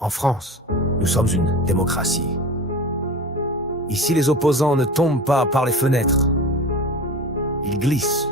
En France, nous sommes une démocratie. Ici, les opposants ne tombent pas par les fenêtres. Ils glissent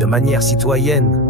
de manière citoyenne.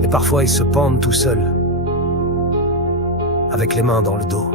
Et parfois, ils se pendent tout seuls, avec les mains dans le dos.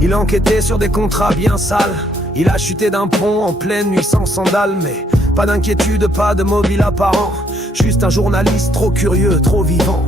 Il a enquêté sur des contrats bien sales. Il a chuté d'un pont en pleine nuit sans sandales. Mais pas d'inquiétude, pas de mobile apparent. Juste un journaliste trop curieux, trop vivant.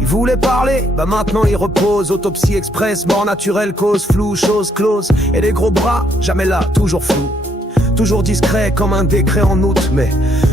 Il voulait parler, bah maintenant il repose. Autopsie express, mort naturelle, cause floue, chose close. Et les gros bras, jamais là, toujours flou. Toujours discret comme un décret en août. Mais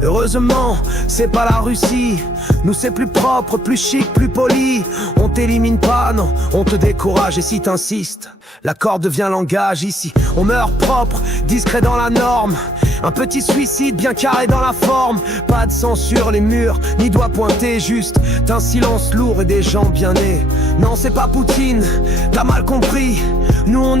heureusement, c'est pas la Russie. Nous c'est plus propre, plus chic, plus poli. On t'élimine pas, non, on te décourage. Et si t'insistes, l'accord devient langage ici. On meurt propre, discret dans la norme. Un petit suicide bien carré dans la forme. Pas de sang sur les murs, ni doigt pointé, juste d'un silence lourd et des gens bien nés. Non, c'est pas Poutine, t'as mal compris. Nous on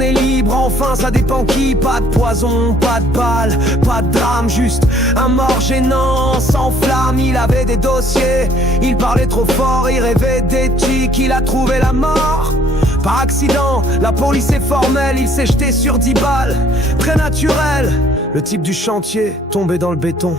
est libre, enfin ça dépend qui. Pas de poison, pas de balles, pas de drame. Juste un mort gênant, sans flamme. Il avait des dossiers, il parlait trop fort. Il rêvait d'éthique, il a trouvé la mort par accident. La police est formelle, il s'est jeté sur 10 balles. Très naturel, le type du chantier tombé dans le béton.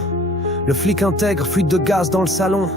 Le flic intègre, fuite de gaz dans le salon.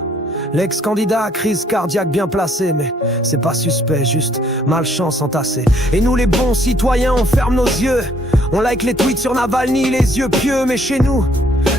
L'ex-candidat, crise cardiaque bien placée. Mais c'est pas suspect, juste malchance entassée. Et nous les bons citoyens, on ferme nos yeux. On like les tweets sur Navalny, les yeux pieux. Mais chez nous,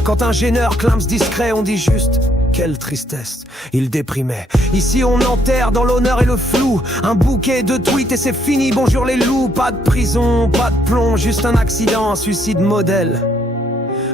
quand un gêneur clame discret, on dit juste quelle tristesse, il déprimait. Ici on enterre dans l'honneur et le flou. Un bouquet de tweets et c'est fini, bonjour les loups. Pas de prison, pas de plomb, juste un accident, un suicide modèle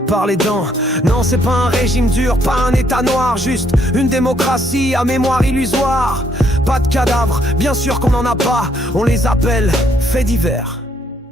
par les dents. Non, c'est pas un régime dur, pas un état noir. Juste une démocratie à mémoire illusoire. Pas de cadavres, bien sûr qu'on en a pas. On les appelle faits divers.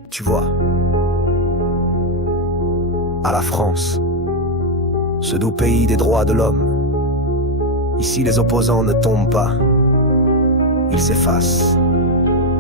Tu vois, à la France, ce doux pays des droits de l'homme. Ici les opposants ne tombent pas, ils s'effacent,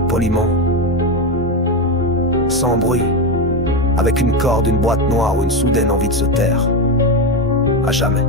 poliment, sans bruit, avec une corde, une boîte noire ou une soudaine envie de se taire. À jamais.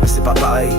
Mais c'est pas pareil,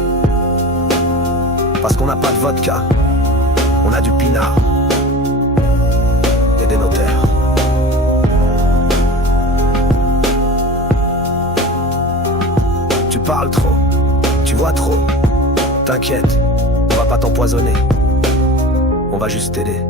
parce qu'on n'a pas de vodka, on a du pinard et des notaires. Tu parles trop, tu vois trop. T'inquiète, on va pas t'empoisonner. On va juste t'aider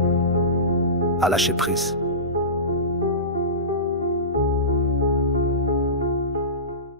à lâcher prise.